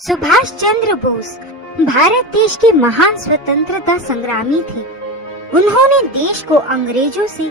सुभाष चंद्र बोस भारत देश के महान स्वतंत्रता संग्रामी थे। उन्होंने देश को अंग्रेजों से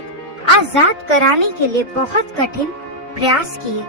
आजाद कराने के लिए बहुत कठिन प्रयास किए।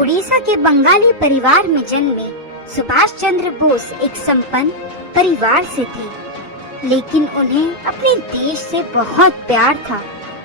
उड़ीसा के बंगाली परिवार में जन्मे सुभाष चंद्र बोस एक संपन्न परिवार से थे, लेकिन उन्हें अपने देश से बहुत प्यार था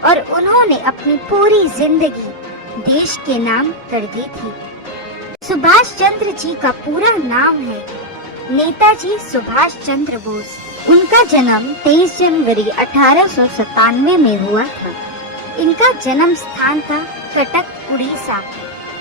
और उन्होंने अपनी पूरी जिंदगी देश के नाम कर दी थी। सुभाष चंद्र जी का पूरा नाम है नेताजी सुभाष चंद्र बोस। उनका जन्म 23 जनवरी 1897 में हुआ था। इनका जन्म स्थान था कटक, उड़ीसा।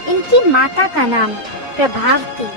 इनकी माता का नाम प्रभावती,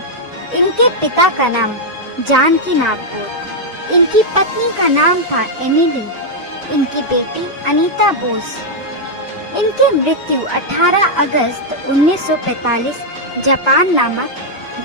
इनके पिता का नाम जानकी नाथ बोस, इनकी पत्नी का नाम था एमिली, इनकी बेटी अनीता बोस। इनकी मृत्यु 18 अगस्त 1945 जापान नामक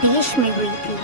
देश में हुई थी।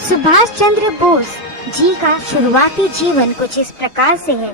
सुभाष चंद्र बोस जी का शुरुआती जीवन कुछ इस प्रकार से है।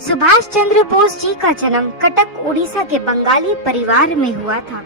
सुभाष चंद्र बोस जी का जन्म कटक, उड़ीसा के बंगाली परिवार में हुआ था।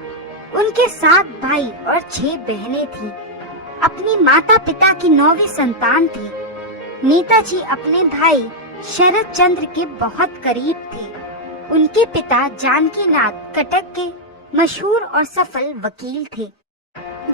उनके 7 भाई और 6 बहनें थीं। अपनी माता पिता की 9वीं संतान थे। नेताजी अपने भाई शरद चंद्र के बहुत करीब थे। उनके पिता जानकी नाथ कटक के मशहूर और सफल वकील थे,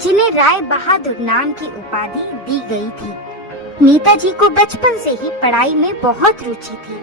जिन्हें राय बहादुर नाम की उपाधि दी गई थी। नेताजी को बचपन से ही पढ़ाई में बहुत रुचि थी।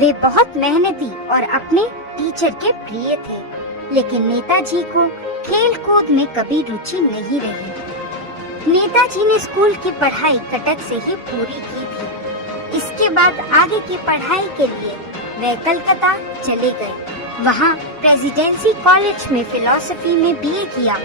वे बहुत मेहनती और अपने टीचर के प्रिय थे, लेकिन नेताजी को खेल कूद में कभी रुचि नहीं रही। नेताजी ने स्कूल की पढ़ाई कटक से ही पूरी की थी। इसके बाद आगे की पढ़ाई के लिए वे कलकत्ता चले गए। वहाँ प्रेसिडेंसी कॉलेज में फिलॉसफी में बीए किया।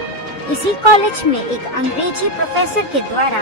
इसी कॉलेज में एक अंग्रेजी प्रोफेसर के द्वारा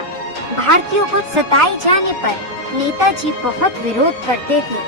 भारतीयों को सताए जाने पर नेताजी बहुत विरोध करते थे।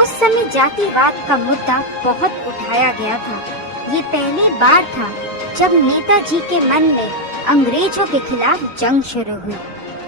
उस समय जातिवाद का मुद्दा बहुत उठाया गया था। ये पहली बार था जब नेताजी के मन में अंग्रेजों के खिलाफ जंग शुरू हुई।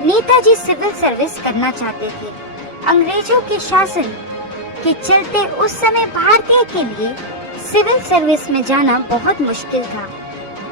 नेताजी सिविल सर्विस करना चाहते थे। अंग्रेजों के शासन के चलते उस समय भारतीय के लिए सिविल सर्विस में जाना बहुत मुश्किल था।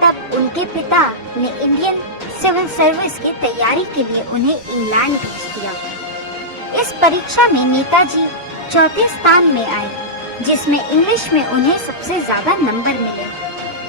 तब उनके पिता ने इंडियन सिविल सर्विस की तैयारी के लिए उन्हें इंग्लैंड भेज दिया। इस परीक्षा में नेताजी चौथे स्थान में आए, जिसमें इंग्लिश में उन्हें सबसे ज्यादा नंबर मिले।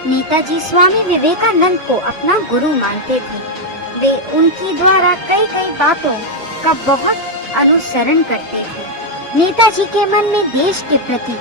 नेताजी स्वामी विवेकानंद को अपना गुरु मानते थे। वे उनकी द्वारा कई बातों का बहुत अनुसरण करते थे। नेताजी के मन में देश के प्रति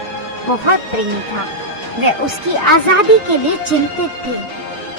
बहुत प्रेम था। वे उसकी आजादी के लिए चिंतित थे,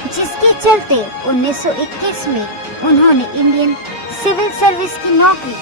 जिसके चलते 1921 में उन्होंने इंडियन सिविल सर्विस की नौकरी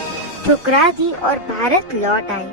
ठुकरा दी और भारत लौट आए।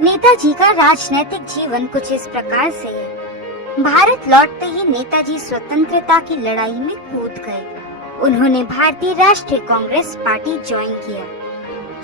नेताजी का राजनीतिक जीवन कुछ इस प्रकार से है। भारत लौटते ही नेताजी स्वतंत्रता की लड़ाई में कूद गए। उन्होंने भारतीय राष्ट्रीय कांग्रेस पार्टी ज्वाइन किया।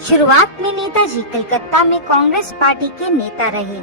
शुरुआत में नेताजी कलकत्ता में कांग्रेस पार्टी के नेता रहे।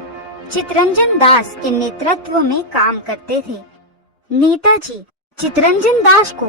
चित्तरंजन दास के नेतृत्व में काम करते थे। नेताजी चित्तरंजन दास को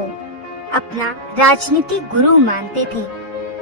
अपना राजनीतिक गुरु मानते थे।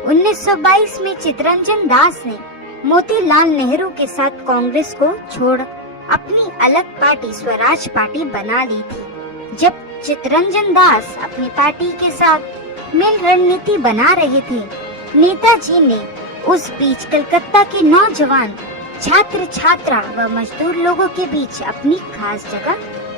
1922 में चित्तरंजन दास ने मोतीलाल नेहरू के साथ कांग्रेस को छोड़ अपनी अलग पार्टी स्वराज पार्टी बना ली थी। जब चित्तरंजन दास अपनी पार्टी के साथ मिल रणनीति बना रहे थे, नेताजी ने उस बीच कलकत्ता के नौजवान छात्र छात्रा व मजदूर लोगों के बीच अपनी खास जगह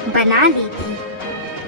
बना ली थी।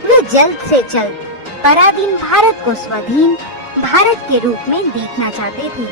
वे जल्द से जल्द पराधीन भारत को स्वाधीन भारत के रूप में देखना चाहते थे।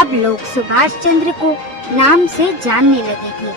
अब लोग सुभाष चंद्र को नाम से जानने लगे थे।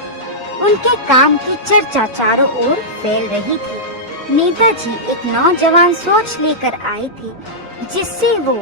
उनके काम की चर्चा चारों ओर फैल रही थी। नेताजी एक नौजवान सोच लेकर आए थे, जिससे वो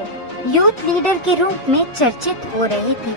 यूथ लीडर के रूप में चर्चित हो रहे थे।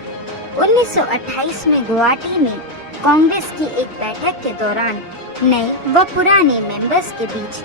1928 में गुवाहाटी में कांग्रेस की एक बैठक के दौरान नए व पुराने मेंबर्स के बीच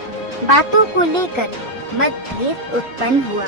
बातों को लेकर मतभेद उत्पन्न हुआ।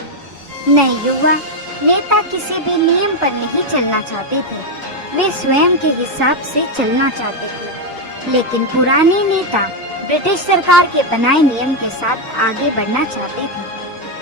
नए युवा नेता किसी भी नियम पर नहीं चलना चाहते थे। वे स्वयं के हिसाब से चलना चाहते थे, लेकिन पुराने नेता ब्रिटिश सरकार के बनाए नियम के साथ आगे बढ़ना चाहते थे।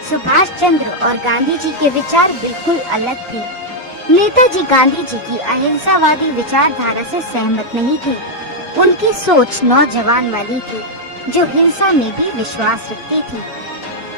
सुभाष चंद्र और गांधी जी के विचार बिल्कुल अलग थे। नेताजी गांधी जी की अहिंसावादी विचारधारा से सहमत नहीं थे। उनकी सोच नौजवान वाली थी, जो हिंसा में भी विश्वास रखती थी।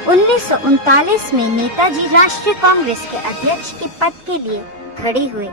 1939 में नेताजी राष्ट्रीय कांग्रेस के अध्यक्ष के पद के लिए खड़े हुए।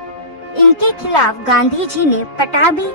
इनके खिलाफ गांधी जी ने पटाभी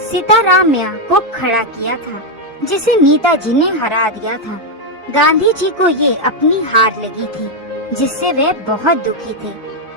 सीतारामैया को खड़ा किया था, जिसे नेताजी ने हरा दिया था। गांधी जी को ये अपनी हार लगी थी, जिससे वे बहुत दुखी थे।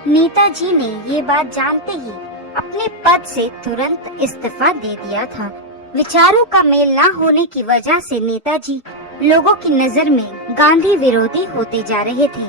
नेताजी ने ये बात जानते ही अपने पद से तुरंत इस्तीफा दे दिया था। विचारों का मेल न होने की वजह से नेताजी लोगों की नजर में गांधी विरोधी होते जा रहे थे,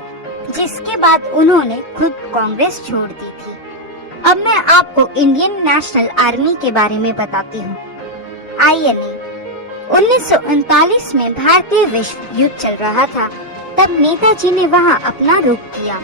जिसके बाद उन्होंने खुद कांग्रेस छोड़ दी थी। अब मैं आपको इंडियन नेशनल आर्मी के बारे में बताती हूँ। INA 1939 में भारतीय विश्व युद्ध चल रहा था। तब नेताजी ने वहाँ अपना रुख किया।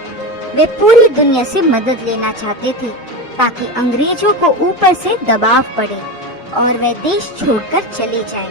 वे पूरी दुनिया से मदद लेना चाहते थे ताकि अंग्रेजों को ऊपर से दबाव पड़े और वे देश छोड़कर चले जाएं।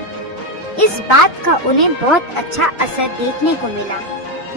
इस बात का उन्हें बहुत अच्छा असर देखने को मिला,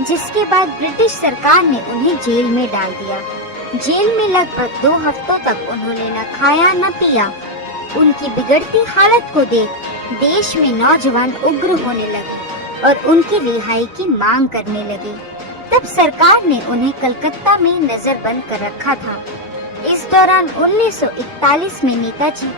जिसके बाद ब्रिटिश सरकार ने उन्हें जेल में डाल दिया। जेल में लगभग 2 हफ्तों तक उन्होंने न खाया न पिया। उनकी बिगड़ती हालत को देख देश में नौजवान उग्र होने लगे और उनकी रिहाई की मांग करने लगे। तब सरकार ने उन्हें कलकत्ता में नजरबंद कर रखा था। इस दौरान 1941 में नेताजी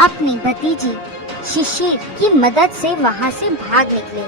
अपनी भतीजी शिशिर की मदद से वहां से भाग निकले।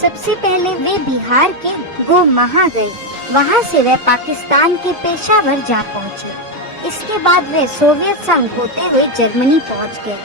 सबसे पहले वे बिहार के गोमहा गए। वहां से वे पाकिस्तान के पेशावर जा पहुंचे। इसके बाद वे सोवियत संघ होते हुए जर्मनी पहुंच गए,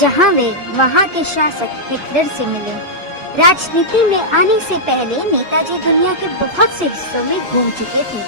जहां वे वहां के शासक हिटलर से मिले। राजनीति में आने से पहले नेताजी दुनिया के बहुत से हिस्सों में घूम चुके थे।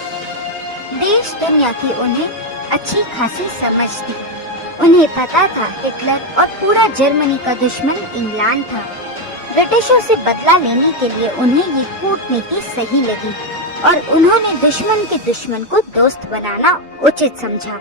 देश दुनिया की उन्हें अच्छी खासी समझ थी। उन्हें पता था हिटलर और पूरा जर्मनी का दुश्मन इंग्लैंड था। ब्रिटिशों से बदला लेने के लिए उन्हें ये कूटनीति सही लगी और उन्होंने दुश्मन के दुश्मन को दोस्त बनाना उचित समझा।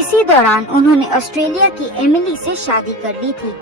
इसी दौरान उन्होंने ऑस्ट्रेलिया की एमिली से शादी कर ली थी,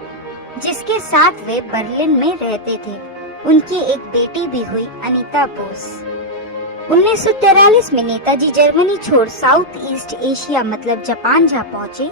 जिसके साथ वे बर्लिन में रहते थे। उनकी एक बेटी भी हुई, अनीता बोस। 1943 में नेताजी जर्मनी छोड़ साउथ ईस्ट एशिया मतलब जापान जा पहुँचे।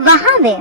वहाँ वे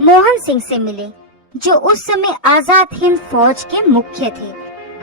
मोहन सिंह से मिले, जो उस समय आजाद हिंद फौज के मुख्य थे।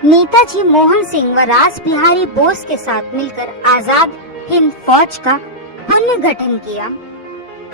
नेताजी मोहन सिंह व रास बिहारी बोस के साथ मिलकर आजाद हिंद फौज का पुनर्गठन किया।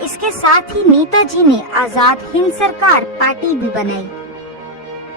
इसके साथ ही नेताजी ने आजाद हिंद सरकार पार्टी भी बनाई।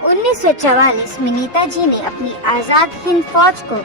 1944 में नेताजी ने अपनी आजाद हिंद फौज को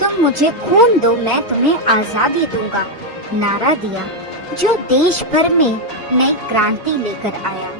तुम मुझे खून दो मैं तुम्हें आजादी दूंगा नारा दिया, जो देश भर में नई क्रांति लेकर आया।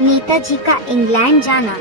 नेताजी का इंग्लैंड जाना।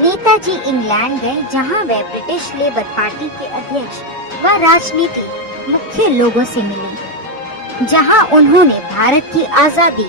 नेताजी इंग्लैंड गए, जहां वे ब्रिटिश लेबर पार्टी के अध्यक्ष व राजनीति मुख्य लोगों से मिले, जहां उन्होंने भारत की आजादी,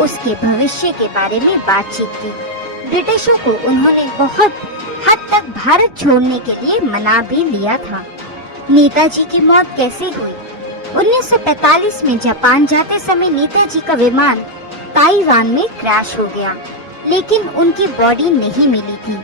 उसके भविष्य के बारे में बातचीत की। ब्रिटिशों को उन्होंने बहुत हद तक भारत छोड़ने के लिए मना भी लिया था। नेताजी की मौत कैसे हुई? 1945 में जापान जाते समय नेताजी का विमान ताइवान में क्रैश हो गया, लेकिन उनकी बॉडी नहीं मिली थी।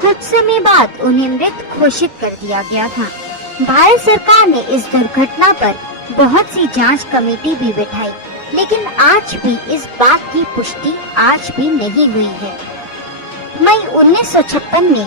कुछ समय बाद उन्हें मृत घोषित कर दिया गया था। भारत सरकार ने इस दुर्घटना पर बहुत सी जांच कमेटी भी बिठाई, लेकिन आज भी इस बात की पुष्टि आज भी नहीं हुई है। मई 1956 में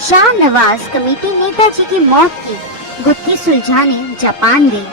शाह नवाज कमेटी नेताजी की मौत की गुत्थी सुलझाने जापान गई,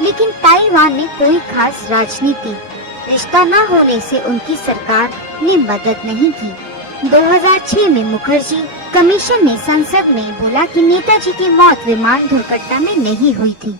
लेकिन ताइवान ने कोई खास राजनीति रिश्ता न होने से उनकी सरकार ने मदद नहीं की। 2006 में मुखर्जी कमीशन ने संसद में बोला कि नेताजी की मौत विमान दुर्घटना में नहीं हुई थी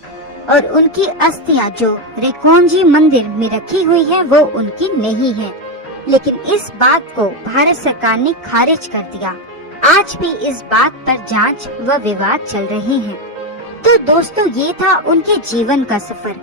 और उनकी अस्थियां जो रेकोंजी मंदिर में रखी हुई है वो उनकी नहीं है, लेकिन इस बात को भारत सरकार ने खारिज कर दिया। आज भी इस बात पर जांच व विवाद चल रहे हैं। तो दोस्तों, ये था उनके जीवन का सफर।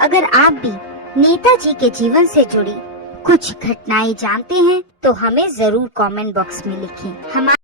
अगर आप भी नेताजी के जीवन से जुड़ी कुछ घटनाएं जानते हैं तो हमें जरूर कमेंट बॉक्स में लिखें। हमारे